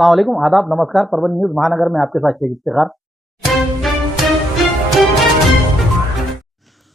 अस्सलाम वालेकुम, आदाब, नमस्कार। परभनी न्यूज महानगर में आपके साथ शेख इफ्तिखार।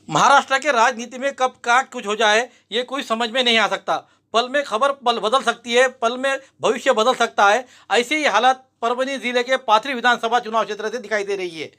महाराष्ट्र के राजनीति में कब क्या कुछ हो जाए ये कोई समझ में नहीं आ सकता। पल में खबर पल बदल सकती है, पल में भविष्य बदल सकता है। ऐसी ही हालत परभनी जिले के पाथरी विधानसभा चुनाव क्षेत्र से दिखाई दे रही है।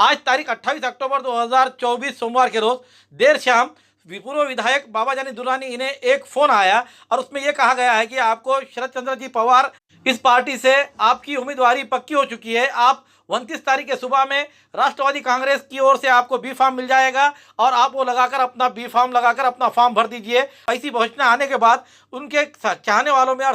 आज तारीख 28 अक्टूबर 2024 सोमवार के रोज देर शाम पूर्व विधायक बाबाजानी दुर्रानी इन्हें एक फ़ोन आया और उसमें यह कहा गया है कि आपको शरद चंद्र जी पवार इस पार्टी से आपकी उम्मीदवारी पक्की हो चुकी है। आप 29 तारीख के सुबह में राष्ट्रवादी कांग्रेस की ओर से आपको बी फार्म मिल जाएगा और आप वो लगाकर अपना बी फार्म लगाकर अपना फॉर्म भर दीजिए। ऐसी घोषणा आने के बाद उनके चाहने वालों में और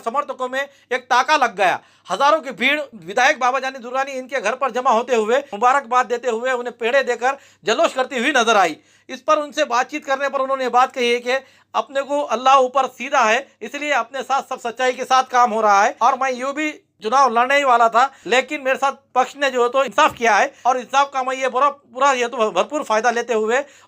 समर्थकों में एक ताका लग गया। हजारों की भीड़ विधायक बाबाजानी दुर्रानी इनके घर पर जमा होते हुए मुबारकबाद देते हुए उन्हें पेड़े देकर जल्लोश करती हुई नजर आई। इस पर उनसे बातचीत करने पर उन्होंने बात कही है कि अपने को अल्लाह ऊपर सीधा है, इसलिए अपने साथ सब सच्चाई के साथ काम हो रहा है और मैं यूं भी चुनाव लड़ने ही वाला था, लेकिन मेरे साथ पक्ष ने जो है तो इंसाफ किया है और इंसाफ का मैं ये पूरा ये तो भरपूर फायदा लेते हुए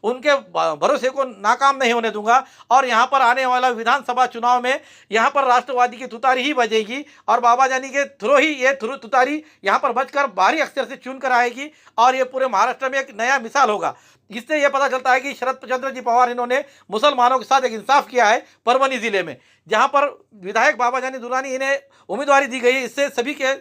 उनके भरोसे को नाकाम नहीं होने दूंगा। और यहाँ पर आने वाला विधानसभा चुनाव में यहाँ पर राष्ट्रवादी की तुतारी ही बजेगी और बाबाजानी के थ्रू ही ये तुतारी यहाँ पर बजकर भारी अक्षर से चुन कर आएगी और ये पूरे महाराष्ट्र में एक नया मिसाल होगा। इससे यह पता चलता है कि शरद चंद्र जी पवार इन्होंने मुसलमानों के साथ एक इंसाफ किया है परभनी जिले में, जहां पर विधायक बाबाजानी दुर्रानी इन्हें उम्मीदवारी दी गई। इससे सभी के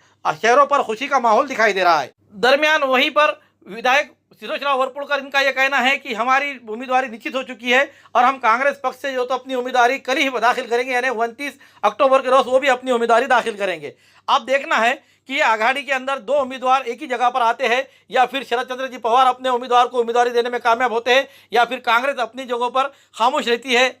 शहरों पर खुशी का माहौल दिखाई दे रहा है। दरमियान वहीं पर विधायक सिरोजराव वरपुड़कर इनका यह कहना है कि हमारी उम्मीदवारी निश्चित हो चुकी है और हम कांग्रेस पक्ष से जो तो अपनी उम्मीदवारी कल ही दाखिल करेंगे, यानी 29 अक्टूबर के रोज वो भी अपनी उम्मीदवारी दाखिल करेंगे। अब देखना है कि आघाड़ी के अंदर दो उम्मीदवार एक ही जगह पर आते हैं या फिर शरद चंद्र जी पवार अपने उम्मीदवार को उम्मीदवारी देने में कामयाब होते हैं या फिर कांग्रेस अपनी जगहों पर खामोश रहती है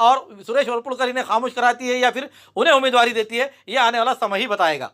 और सुरेश वरपुड़कर इन्हें खामोश कराती है या फिर उन्हें उम्मीदवारी देती है। यह आने वाला समय ही बताएगा।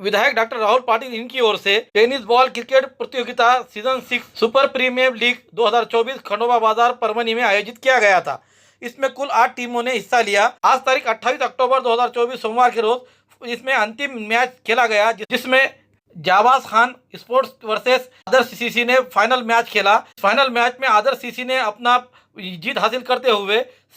विधायक डॉक्टर राहुल पाटिल इनकी ओर से टेनिस बॉल क्रिकेट प्रतियोगिता season 6 super premier league 2024 Khandoba बाजार परभनी में आयोजित किया गया था। इसमें कुल 8 टीमों ने हिस्सा लिया। आज तारीख 28 अक्टूबर 2024 सोमवार के रोज इसमें अंतिम मैच खेला गया, जिसमें जाबाज खान स्पोर्ट्स वर्सेस आदर्श सीसी ने फाइनल मैच खेला। फाइनल मैच में आदर्श सीसी ने अपना जीत हासिल करते हुए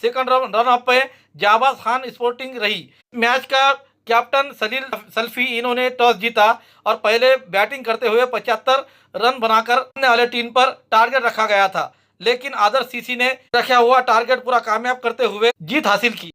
सेकंड रन अप पे जाबाज खान स्पोर्टिंग रही। मैच का कैप्टन सलील सल्फी इन्होंने टॉस जीता और पहले बैटिंग करते हुए 75 रन बनाकर आने वाले टीम पर टारगेट रखा गया था, लेकिन आदर्श सीसी ने रखा हुआ टारगेट पूरा कामयाब करते हुए जीत हासिल की।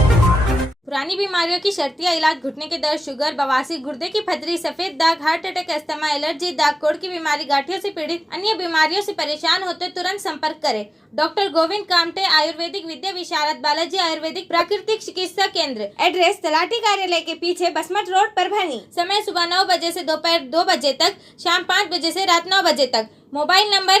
पुरानी बीमारियों की शर्तिया इलाज, घुटने के दर्द, शुगर, बवासीर, गुर्दे की पथरी, सफेद दाग, हार्ट अटैक, अस्थमा, एलर्जी, दाग कोड़ की बीमारी, गांठियों से पीड़ित अन्य बीमारियों से परेशान होते तुरंत संपर्क करें। डॉक्टर गोविंद कामटे, आयुर्वेदिक विद्या विशारद, बालाजी आयुर्वेदिक प्राकृतिक चिकित्सा केंद्र। एड्रेस तलाटी कार्यालय के पीछे, बसमत रोड, परभनी। समय सुबह 9 बजे से दोपहर 2 बजे तक, शाम 5 बजे से रात 9 बजे तक। Mobile number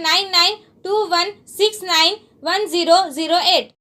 9921691008।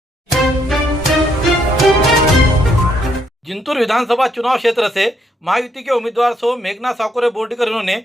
जिंतूर विधानसभा चुनाव क्षेत्र से महायुति के उम्मीदवार सो मेघना साकोरे बोर्डीकर इन्होंने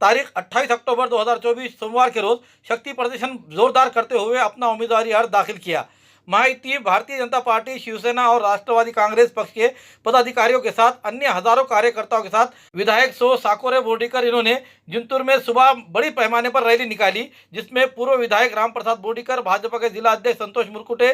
तारीख 28 अक्टूबर 2024 सोमवार के रोज शक्ति प्रदर्शन जोरदार करते हुए अपना उम्मीदवारी अर्ज दाखिल किया। महायुति भारतीय जनता पार्टी, शिवसेना और राष्ट्रवादी कांग्रेस पक्ष के पदाधिकारियों के साथ अन्य हजारों कार्यकर्ताओं के साथ विधायक सो साकोरे बोर्डीकर इन्होंने जिंतूर में सुबह बड़ी पैमाने पर रैली निकाली, जिसमें पूर्व विधायक राम प्रसाद बोर्डीकर, भाजपा के जिला अध्यक्ष संतोष मुरकुटे,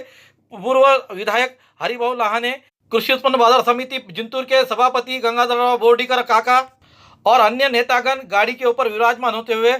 पूर्व विधायक हरिभाऊ लाहाने, कृषि उत्पन्न बाजार समिति जिंतूर के सभापति गंगाधरराव बोर्डीकर काका और अन्य नेतागण गाड़ी के ऊपर विराजमान होते हुए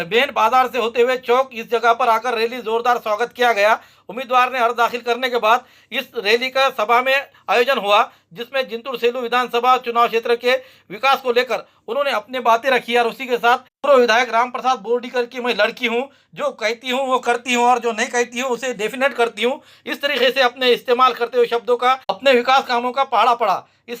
बेन बाजार से होते हुए चौक इस जगह पर आकर रैली जोरदार स्वागत किया गया। उम्मीदवार ने अर्ज दाखिल करने के बाद इस रैली का सभा में आयोजन हुआ, जिसमें जिंतूर सेलू विधानसभा चुनाव क्षेत्र के विकास को लेकर उन्होंने अपनी बातें रखी और उसी के साथ पूर्व विधायक राम प्रसाद बोर्डीकर की मैं लड़की हूं, जो कहती हूं वो करती हूं और जो नहीं कहती हूं उसे डेफिनेट करती हूं, इस तरीके से अपने इस्तेमाल करते हुए शब्दों का अपने विकास कामों का पहाड़ा पड़ा। इस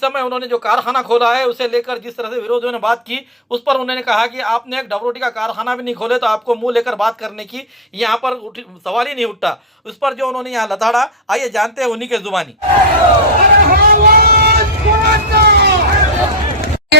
समय उन्होंने जो कारखाना खोला है उसे लेकर जिस तरह से विरोधियों ने बात की, उस पर उन्होंने कहा कि आपने एक डबरोटी का कारखाना भी नहीं खोले तो आपको मुंह लेकर बात करने की यहाँ पर सवाल ही नहीं उठता। उस पर जो उन्होंने यहाँ लताड़ा, आइए जानते हैं उन्हीं के जुबानी।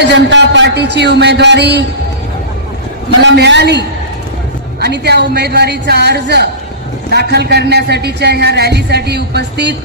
जनता पार्टीची उमेदवारी मला मिळाली आणि त्या उमेदवारीचा अर्ज दाखल करण्यासाठीच्या ह्या रॅलीसाठी उपस्थित,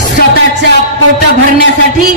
स्वतःच्या पोट भरण्यासाठी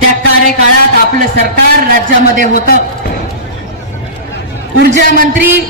त्या कार्यकाळात आपलं सरकार राज्यामध्ये होतं। ऊर्जा मंत्री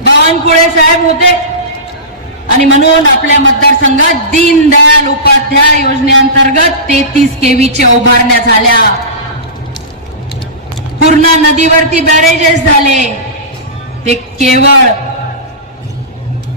बावनकुळे साहेब होते, आणि म्हणून आपल्या मतदारसंघात दीनदयाल उपाध्याय योजनेअंतर्गत 33 केवीच्या उभारण्या झाल्या. पूर्णा नदीवरती बॅरेजेस झाले. ते केवळ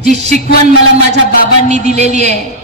जी शिकवण मला माझ्या बाबांनी दिलेली आहे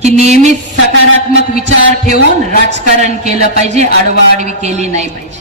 की नेहमीच सकारात्मक विचार ठेवून राजकारण केलं पाहिजे, आडवाआडवी केली नाही पाहिजे.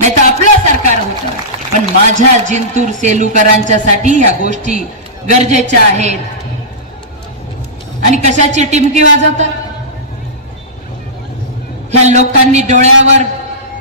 नाही तर आपलं सरकार होतं. पण माझ्या जिंतूर सेलूकरांच्यासाठी या गोष्टी गरजेच्या आहेत. आणि कशाची टिमकी वाजवतात? ह्या लोकांनी डोळ्यावर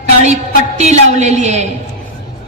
काळी पट्टी लावलेली आहे.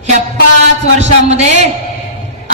ह्या 5 वर्षामध्ये,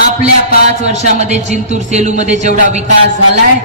आपल्या 5 वर्षामध्ये जिंतूर सेलूमध्ये जेवढा विकास झालाय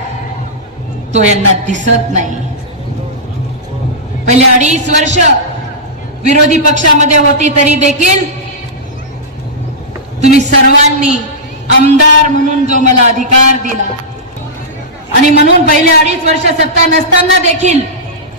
तो यांना दिसत नाही. पहिले 2.5 वर्ष विरोधी पक्षामध्ये होती तरी देखील तुम्ही सर्वांनी आमदार म्हणून जो मला अधिकार दिला आणि म्हणून पहिले 2.5 वर्ष सत्ता नसताना देखील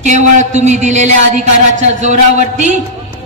केवळ तुम्ही दिलेल्या अधिकाराच्या जोरावरती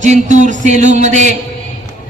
जिंतूर सेलूमध्ये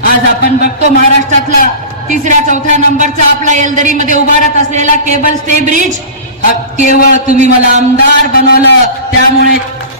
आज आपण बघतो महाराष्ट्रातला 3-4 नंबरचा आपला येलदरीमध्ये उभारत असलेला केबल स्टे ब्रिज हा केवळ तुम्ही मला आमदार बनवलं, त्यामुळे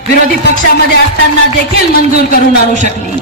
विरोधी पक्षामध्ये असताना देखील मंजूर करून आणू शकली.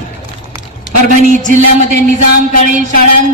परभणी जिल्ह्यामध्ये निजामकालीन शाळां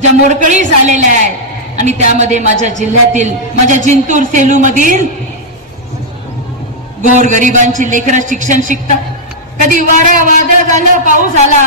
ज्या मोडकळीस आलेल्या आहेत आणि त्यामध्ये माझ्या जिल्ह्यातील, माझ्या जिंतूर सेलू मधील गोरगरिबांची लेकरं शिक्षण शिकतात. कधी वारा वादळ झालं, पाऊस आला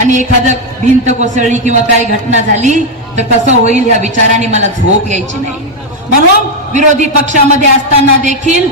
आणि एखादं भिंत कोसळली किंवा काही घटना झाली तर कसं होईल ह्या विचाराने मला झोप यायची नाही. म्हणून विरोधी पक्षामध्ये असताना देखील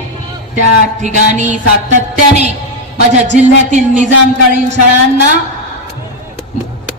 त्या ठिकाणी सातत्याने माझ्या जिल्ह्यातील निजामकालीन शाळांना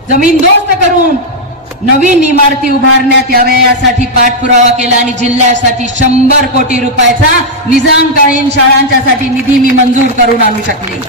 जमीनदोस्त करून नवीन इमारती उभारण्यात याव्या यासाठी पाठपुरावा केला आणि जिल्ह्यासाठी 100 कोटी रुपयाचा निजामकालीन शाळांच्यासाठी निधी मी मंजूर करून आणू शकले.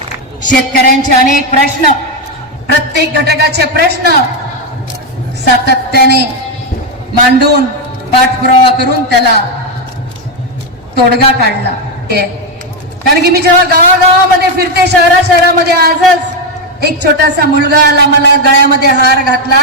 शेतकऱ्यांचे अनेक प्रश्न, प्रत्येक घटकाचे प्रश्न सातत्याने मांडून पाठपुरावा करून त्याला तोडगा काढला. कारण की मी जेव्हा गावागावामध्ये फिरते, शहरामध्ये, आजच एक छोटासा मुलगा आला, मला गळ्यामध्ये हार घातला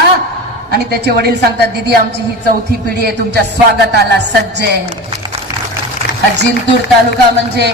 आणि त्याचे वडील सांगतात, दीदी आमची ही 4थी पिढी आहे, तुमच्या स्वागताला सज्ज आहे. हा जिंतूर तालुका म्हणजे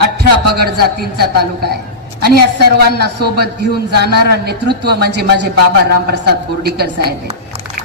18 पगड जातींचा तालुका आहे आणि या सर्वांना सोबत घेऊन जाणारा नेतृत्व म्हणजे माझे बाबा रामप्रसाद बोर्डीकर साहेब आहे.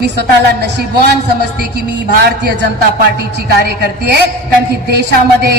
मी स्वतःला नशीबवान समजते की मी भारतीय जनता पार्टीची कार्यकर्ती आहे, कारण की देशामध्ये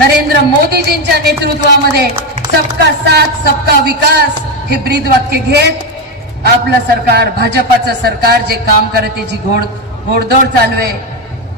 नरेंद्र मोदीजींच्या नेतृत्वामध्ये सबका साथ सबका विकास हे ब्रीदवाक्य घेत आपलं सरकार, भाजपाचं सरकार जे काम करते, जी घोडदौड चालू आहे,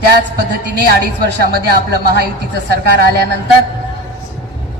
त्याच पद्धतीने 2.5 वर्षामध्ये आपलं महायुतीचं सरकार आल्यानंतर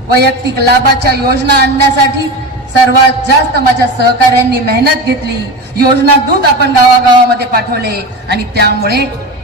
वैयक्तिक लाभाच्या योजना आणण्यासाठी सर्वात जास्त माझ्या सहकाऱ्यांनी मेहनत घेतली. योजना दूत आपण गावागावामध्ये पाठवले आणि त्यामुळे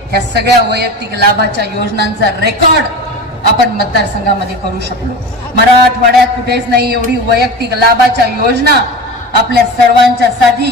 ह्या सगळ्या वैयक्तिक लाभाच्या योजनांचा रेकॉर्ड आपण मतदारसंघामध्ये करू शकलो. मराठवाड्यात कुठेच नाही एवढी वैयक्तिक लाभाच्या योजना आपल्या सर्वांच्यासाठी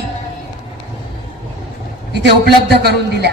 इथे उपलब्ध करून दिल्या.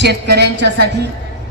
शेतकऱ्यांच्यासाठी,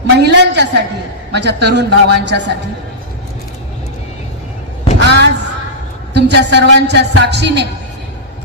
महिलांच्यासाठी, माझ्या तरुण भावांच्यासाठी. आज तुमच्या सर्वांच्या साक्षीने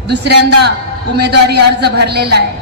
दुसऱ्यांदा उमेदवारी अर्ज भरलेला आहे.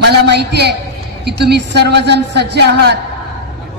मला माहिती आहे की तुम्ही सर्वजण सज्ज आहात.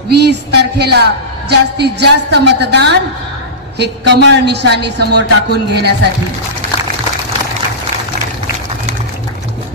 20 तारखेला जास्तीत जास्त मतदान हे कमळ निशाणी समोर टाकून घेण्यासाठी.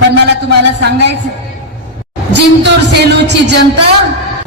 पण मला तुम्हाला सांगायचं, जिंतूर सेलूची जनता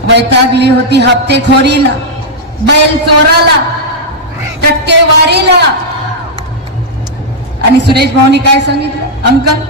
वैतागली होती हप्तेखोरीला, बैल चोराला, टक्केवारीला. आणि सुरेश भाऊनी काय सांगितलं, अंकल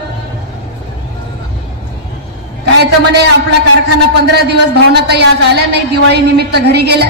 काय तर म्हणे आपला कारखाना 15 दिवस भावनाताई आज आल्या नाही, दिवाळी निमित्त घरी गेल्या.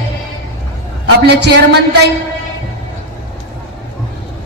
आपले चेअरमन ताई,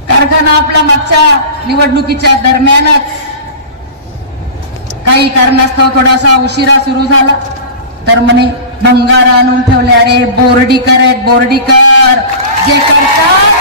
कारखाना आपला मागच्या निवडणुकीच्या दरम्यानच काही कारणास्तव थोडासा उशिरा सुरू झाला, तर म्हणे भंगार आणून ठेवले. अरे बोर्डीकर आहेत, बोर्डीकर जे करतात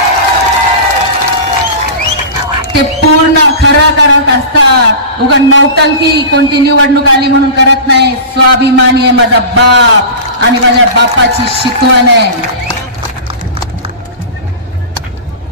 ते पूर्ण खरं करत असतात. उगा नौटंकी कोणती निवडणूक आली म्हणून करत नाही. स्वाभिमानी आहे माझा बाप आणि माझ्या बापाची शिकवण आहे.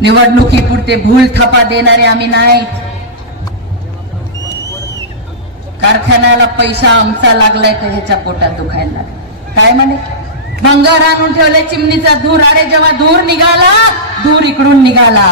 निवडणुकीपुरते भूल थपा देणारे आम्ही नाहीत. कारखान्याला पैसा आमचा लागलाय तर ह्याच्या पोटात दुखायला लागला. काय म्हणे, भंगार आणून ठेवले चिमणीचा धूर. अरे जेव्हा धूर निघाला, धूर इकडून निघाला.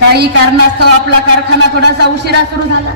काही कारणास्तव आपला कारखाना थोडासा उशिरा सुरू झाला,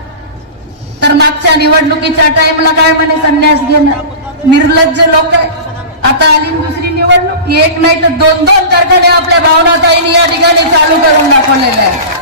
तर मागच्या निवडणुकीच्या टाइमला काय म्हणे, संन्यास घेणं. निर्लज्ज लोक आहे. आता आली दुसरी निवडणूक, एक नाही तर दोन कारखाने आपल्या भावनाताईंनी या ठिकाणी चालू करून दाखवलेले आहे.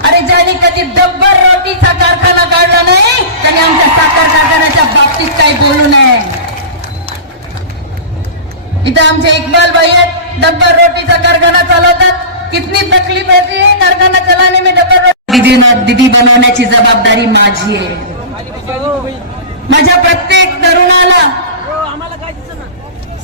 अरे ज्यांनी कधी डब्बर रोटीचा कारखाना काढला नाही, त्यांनी आमच्या साखर कारखान्याच्या बाबतीत काही बोलू नये. इथं आमचे इकबाल भाई आहेत, डब्बर रोटीचा कारखाना चालवतात. कितनी तकलीफ होती है कारखाना चलाने में. डब्बर दीदी बनवण्याची जबाबदारी माझी आहे. माझ्या प्रत्येक तरुणाला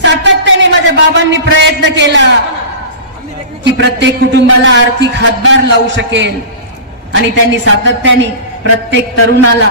सातत्याने माझ्या बाबांनी प्रयत्न केला की प्रत्येक कुटुंबाला आर्थिक हातभार लावू शकेल, आणि त्यांनी सातत्याने प्रत्येक तरुणाला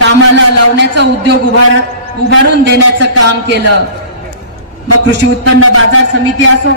कामाला लावण्याचा उद्योग उभारून देण्याचं काम केलं. मग कृषी उत्पन्न बाजार समिती असो,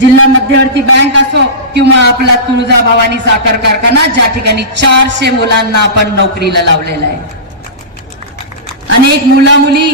जिल्हा मध्यवर्ती बँक असो, किंवा आपला तुळजाभवानी साखर कारखाना, ज्या ठिकाणी 400 मुलांना आपण नोकरीला लावलेला आहे. अनेक मुला मुली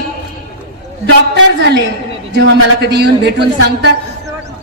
डॉक्टर झाले. जेव्हा मला कधी येऊन भेटून सांगतात,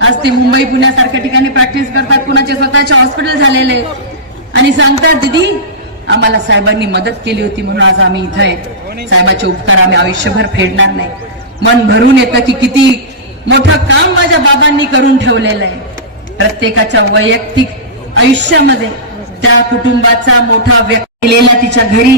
आज ते मुंबई पुण्यासारख्या ठिकाणी प्रॅक्टिस करतात, कुणाचे स्वतःचे हॉस्पिटल झालेले, आणि सांगतात दीदी आम्हाला साहेबांनी मदत केली होती म्हणून आज आम्ही इथं आहे. साहेबाचे उपकार आम्ही आयुष्यभर फेडणार नाही. मन भरून येतं की किती मोठं काम माझ्या बाबांनी करून ठेवलेलं आहे. प्रत्येकाच्या वैयक्तिक आयुष्यामध्ये त्या कुटुंबाचा मोठा व्यक्ती केलेला तिच्या घरी.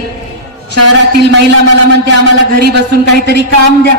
शहरातील महिला मला म्हणते आम्हाला घरी बसून काहीतरी काम द्या.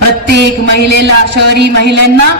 प्रत्येक महिलेला, शहरी महिलांना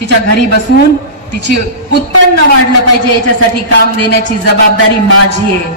तिच्या घरी बसून तिची उत्पन्न वाढलं पाहिजे याच्यासाठी काम देण्याची जबाबदारी माझी आहे.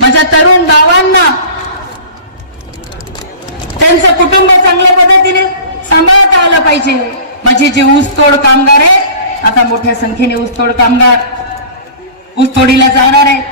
माझ्या तरुण भावांना त्यांचं कुटुंब चांगल्या पद्धतीने सांभाळता आलं पाहिजे. माझे जे ऊसतोड कामगार आहेत, आता मोठ्या संख्येने ऊसतोड कामगार ऊसतोडीला जाणार आहेत,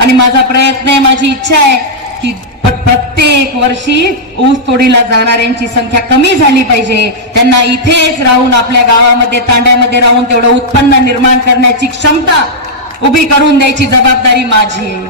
आणि माझा प्रयत्न आहे, माझी इच्छा आहे की प्रत्येक वर्षी ऊसतोडीला जाणाऱ्यांची संख्या कमी झाली पाहिजे. त्यांना इथेच राहून आपल्या गावामध्ये, तांड्यामध्ये राहून तेवढं उत्पन्न निर्माण करण्याची क्षमता उभी करून द्यायची जबाबदारी माझी आहे.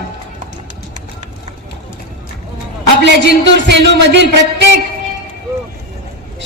आपल्या जिंतूर सेलू मधील प्रत्येक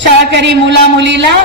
शाळकरी मुला मुलीला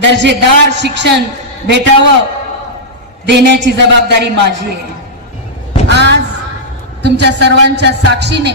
दर्जेदार शिक्षण भेटावं देण्याची जबाबदारी माझी आहे. आज तुमच्या सर्वांच्या साक्षीने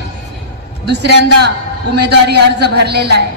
दुसऱ्यांदा उमेदवारी अर्ज भरलेला आहे.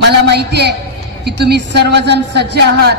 मला माहिती आहे की तुम्ही सर्वजण सज्ज आहात.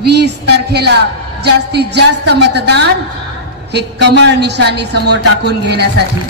20 तारखेला जास्तीत जास्त मतदान हे कमळ निशाणी समोर टाकून घेण्यासाठी.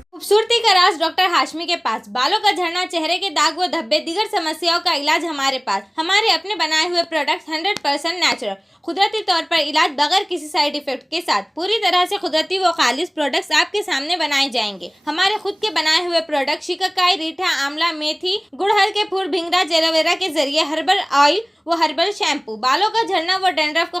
खूबसूरती का राज डॉक्टर हाशमी के पास. बालों का झड़ना, चेहरे के दाग व धब्बे, दीगर समस्याओं का इलाज हमारे पास. हमारे अपने बनाए हुए प्रोडक्ट्स 100% नेचुरल, कुदरती तौर पर इलाज बगैर किसी साइड इफेक्ट के साथ पूरी तरह से कुदरती व खालिश प्रोडक्ट्स आपके सामने बनाए जाएंगे. हमारे खुद के बनाए हुए प्रोडक्ट शिकाकाई, रीठा, आंवला, मेथी, गुड़हल के फूल, भिंगरा, एलोवेरा के जरिए हर्बल ऑयल वो हर्बल शैम्पू बालों का झड़ना व डैंड्रफ को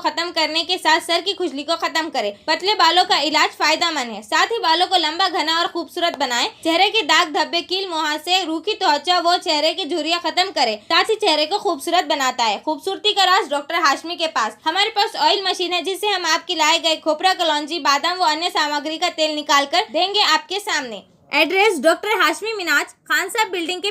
खत्म करने के साथ सर की खुजली को खत्म करे. पतले बालों का इलाज फायदेमंद है. साथ ही बालों को लंबा, घना और खूबसूरत बनाए. चेहरे के दाग धब्बे, कील, मुहासे, रूखी त्वचा वो चेहरे की झुर्रियां खत्म करे. साथ ही चेहरे को खूबसूरत बनाता है. खूबसूरती का राज डॉक्टर हाशमी के पास. हमारे पास ऑयल मशीन है जिससे हम आपके लाए गए खोपरा, कलौंजी, बादाम व अन्य सामग्री का तेल निकाल कर देंगे आपके सामने. एड्रेस डॉक्टर हाशमी मिनाज, खान साहब बिल्डिंग के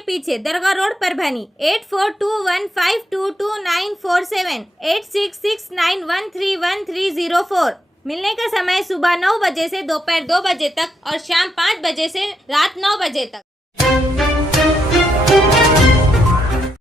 पीछे, दरगाह रोड, परभनी. 8421522947, 8669131304. मिलने का समय सुबह 9 बजे से दोपहर 2 बजे तक और शाम 5 बजे से रात 9 बजे तक.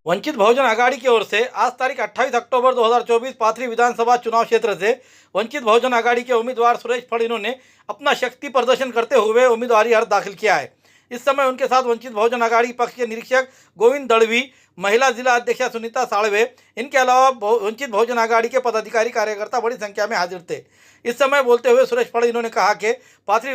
वंचित बहुजन आघाड़ी की ओर से आज तारीख 28 अक्टूबर 2024 पाथरी विधानसभा चुनाव क्षेत्र से वंचित बहुजन आघाड़ी के उम्मीदवार सुरेश फड़ीनों ने अपना शक्ति प्रदर्शन करते हुए उम्मीदवारी अर्ज दाखिल किया है. इस समय उनके साथ वंचित बहुजन आघाड़ी पक्ष के निरीक्षक गोविंद दड़वी, महिला जिला अध्यक्षा सुनीता साळवे, इनके अलावा वंचित बहुजन आघाड़ी के पदाधिकारी कार्यकर्ता बड़ी संख्या में हाजिर थे. इस समय बोलते हुए सुरेश फड़ीनों ने कहा कि पाथरी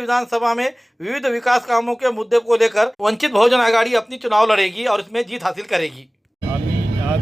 विधानसभा में विविध विकास कामों के मुद्दे को लेकर वंचित बहुजन आघाड़ी अपनी चुनाव लड़ेगी और इसमें जीत हासिल करेगी. आम्ही आज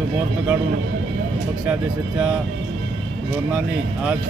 मुहूर्त काढून पक्षाध्यक्षाच्या धोरणाने आज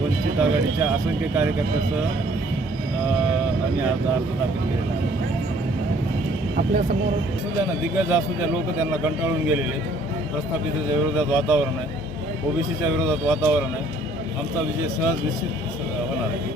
वंचित आघाडीच्या असंख्य कार्यकर्त्याचं आम्ही अर्ज दाखल केलेला आहे. आपल्यासमोर असू द्या ना, दिग्गज असू द्या, लोक त्यांना कंटाळून गेलेले. प्रस्थापिताच्या विरोधात वातावरण आहे, ओबीसीच्या विरोधात वातावरण आहे. आमचा विजय सहज निश्चित होणार आहे.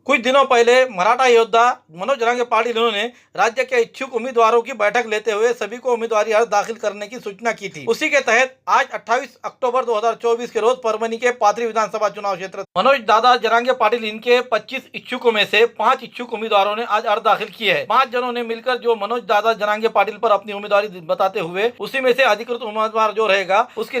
कुछ दिनों पहले मराठा योद्धा मनोज जरांगे पाटिल इन्होंने राज्य के इच्छुक उम्मीदवारों की बैठक लेते हुए सभी को उम्मीदवारी अर्ज दाखिल करने की सूचना की थी। उसी के तहत आज 28 अक्टूबर 2024 के रोज परभनी के पाथरी विधानसभा चुनाव क्षेत्र मनोज दादा जरांगे पाटिल इनके 25 इच्छुकों में से 5 इच्छुक उम्मीदवारों ने आज अर्ज दाखिल किए हैं। 5 जनों ने मिलकर जो मनोज दादा जरांगे पाटिल पर अपनी उम्मीदवारी बताते हुए उसी में से अधिकृत उम्मीदवार जो रहेगा उसके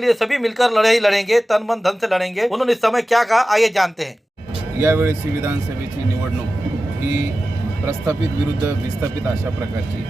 लिए सभी मिलकर लड़ाई लड़ेंगे, तन मन धन से लड़ेंगे। उन्होंने इस समय क्या कहा, आइए जानते हैं। यावेळेची विधानसभेची निवडणूक ही प्रस्थापित विरुद्ध विस्थापित अशा प्रकारची.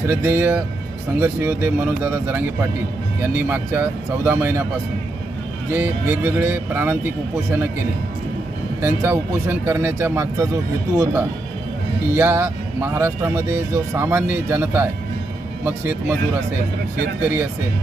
श्रद्धेय संघर्ष योद्धे मनोजदादा जरांगे पाटील यांनी मागच्या 14 महिन्यापासून जे वेगवेगळे प्राणांतिक उपोषणं केले, त्यांचा उपोषण करण्याच्या मागचा जो हेतू होता की या महाराष्ट्रामध्ये जो सामान्य जनता आहे, मग शेतमजूर असेल, शेतकरी असेल,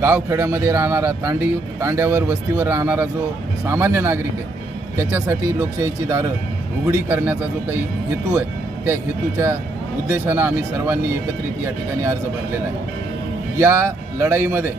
गावखेड्यामध्ये राहणारा, तांड्यावर वस्तीवर राहणारा जो सामान्य नागरिक आहे, त्याच्यासाठी लोकशाहीची दारं उघडी करण्याचा जो काही हेतू आहे, त्या हेतूच्या उद्देशानं आम्ही सर्वांनी एकत्रित या ठिकाणी अर्ज भरलेला आहे. या लढाईमध्ये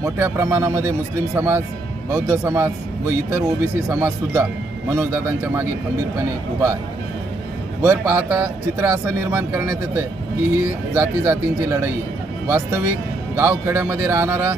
मोठ्या प्रमाणामध्ये मुस्लिम समाज, बौद्ध समाज व इतर ओबीसी समाजसुद्धा मनोजदादांच्या मागे खंबीरपणे उभा आहे. वर पाहता चित्र असं निर्माण करण्यात येतं की ही जातीची लढाई आहे. वास्तविक गावखेड्यामध्ये राहणारा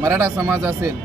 मराठा समाज असेल,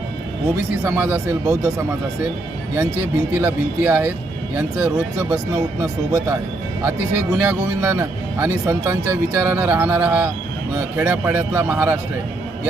ओबीसी समाज असेल, बौद्ध समाज असेल, यांचे भिंतीला भिंती आहेत. यांचं रोजचं बसणं उठणं सोबत आहे. अतिशय गुण्यागोविंदानं आणि संतांच्या विचारानं राहणारा हा खेड्यापाड्यातला महाराष्ट्र आहे.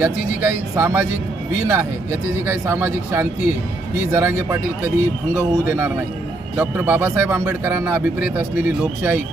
याची जी काही सामाजिक वीण आहे, याची जी काही सामाजिक शांती आहे, ही जरांगे पाटील कधीही भंग होऊ देणार नाही. डॉक्टर बाबासाहेब आंबेडकरांना अभिप्रेत असलेली लोकशाही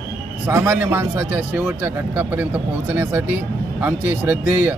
सामान्य माणसाच्या शेवटच्या घटकापर्यंत पोहोचण्यासाठी आमचे श्रद्धेय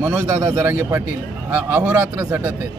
मनोजदादा जरांगे पाटील अहोरात्र झटत आहेत.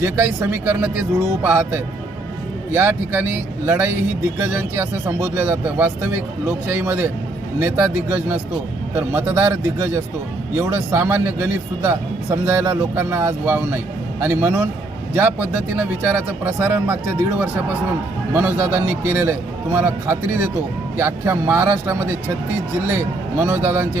जे काही समीकरणं ते जुळवू पाहत आहेत. या ठिकाणी लढाई ही दिग्गजांची असं संबोधलं जातं. वास्तविक लोकशाहीमध्ये नेता दिग्गज नसतो, तर मतदार दिग्गज असतो. एवढं सामान्य गणितसुद्धा समजायला लोकांना आज वाव नाही. आणि म्हणून ज्या पद्धतीनं विचाराचं प्रसारण मागच्या 1.5 वर्षापासून मनोजदादांनी केलेलं आहे, तुम्हाला खात्री देतो की अख्ख्या महाराष्ट्रामध्ये 36 जिल्हे मनोजदादांचे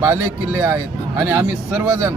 बाले किल्ले आहेत. आणि आम्ही सर्वजण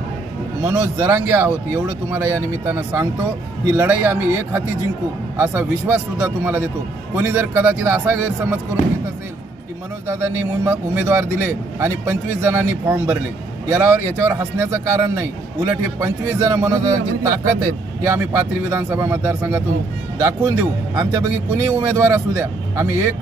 मनोज जरांगे आहोत, एवढं तुम्हाला या निमित्तानं सांगतो. ही लढाई आम्ही एक हाती जिंकू असा विश्वाससुद्धा तुम्हाला देतो. कोणी जर कदाचित असा गैरसमज करून घेत असेल की मनोजदादांनी उमेदवार दिले आणि 25 जणांनी फॉर्म भरले, याच्यावर हसण्याचं कारण नाही. उलट हे 25 जण मनोजदादांची ताकद आहेत, हे आम्ही पाथरी विधानसभा मतदारसंघातून दाखवून देऊ. आमच्यापैकी कुणी उमेदवार असू द्या, आम्ही एक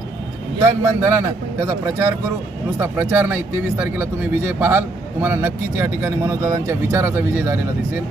तन मन धनानं त्याचा प्रचार करू. नुसता प्रचार नाही, 23 तारखेला तुम्ही विजय पाहाल. तुम्हाला नक्कीच या ठिकाणी मनोजदादांच्या विचाराचा विजय झालेला दिसेल.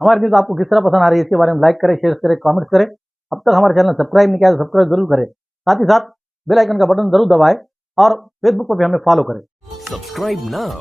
हमारी न्यूज़ आपको किस तरह पसंद आ रही है, इसके बारे में लाइक करें, शेयर करें, कमेंट्स करें. अब तक हमारे चैनल सब्सक्राइब नहीं किया तो सब्सक्राइब जरूर करें. साथ ही साथ बेल आइकन का बटन जरूर दबाएं और फेसबुक पर भी हमें फॉलो करें. Subscribe now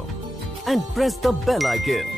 and press the bell icon.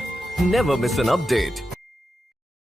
Never miss an update.